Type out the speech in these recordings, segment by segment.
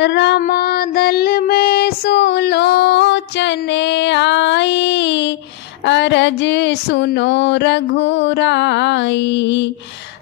रामादल में सुलोचन आई, अरज सुनो रघुराई।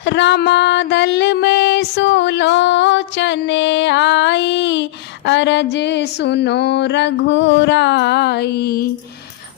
रामादल में सुलोचन आई, अरज सुनो रघुराई।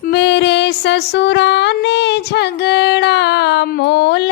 मेरे ससुरा ने झगड़ा मोल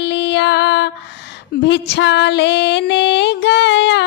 लिया, भिक्षा लेने गया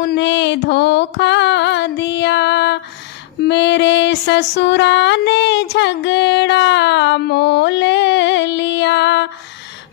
उन्हें धोखा दिया। मेरे ससुरा ने झगड़ा मोल लिया,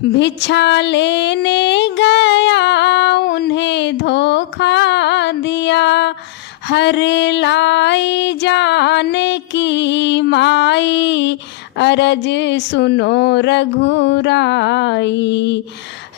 भिक्षा लेने गया उन्हें धोखा दिया। हर लाई जान की माई, अरज सुनो रघुराई।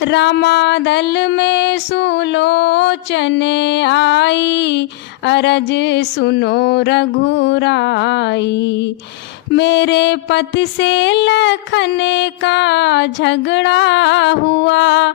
रामादल में सुलोचन आई, अरज सुनो रघुराई। मेरे पति से लखन का झगड़ा हुआ,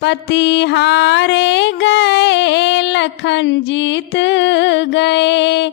पति हारे गए लखन जीत गए।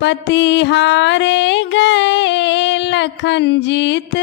पति हारे गए लखन जीत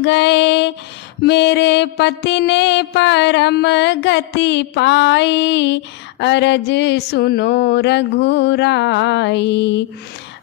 गए। मेरे पति ने परम गति पाई, अरज सुनो रघुराई।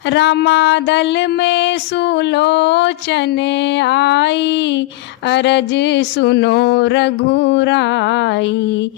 रामादल में सुलोचन आई, अरज सुनो रघुराई।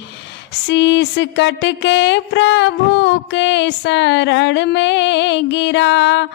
शीस कट के प्रभु के शरण में गिरा,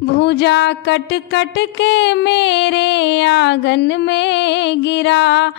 भुजा कट कट के मेरे आंगन में गिरा।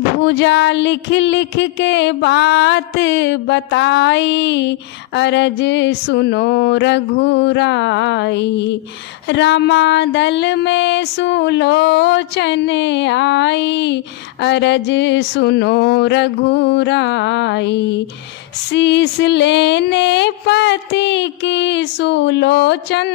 भुजा लिख लिख के बात बताई, अरज सुनो रघुराई। रामादल में सुलोचन आई, अरज सुनो रघुराई। शीस लेने पति की सुलोचन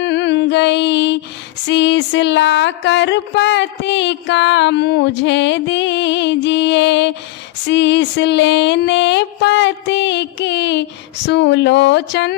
गई, शीस लाकर पति का मुझे दीजिए। शीस लेने पति की सुलोचन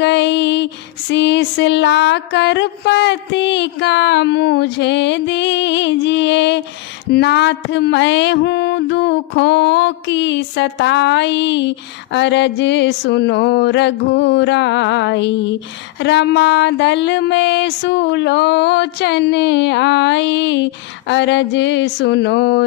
गई, शीस लाकर पति का मुझे दीजिए। नाथ मैं हूँ दुखों की सताई, अरज सुनो रघुराई। रामादल में सुलोचन आई, अरज सुनो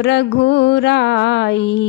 रघुराई।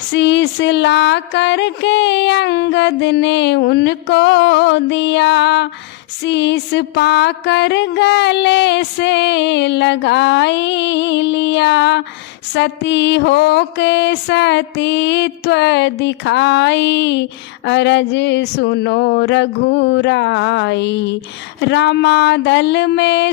शीस ला कर के अंगद ने उनको दिया, शीस पाकर गले से लगाई लिया। सती हो के सतीत्व दिखाई, अरज सुनो रघुराई। रामादल में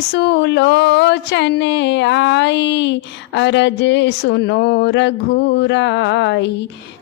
सुलोचन आई, अरज सुनो रघुराई।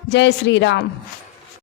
जय श्री राम।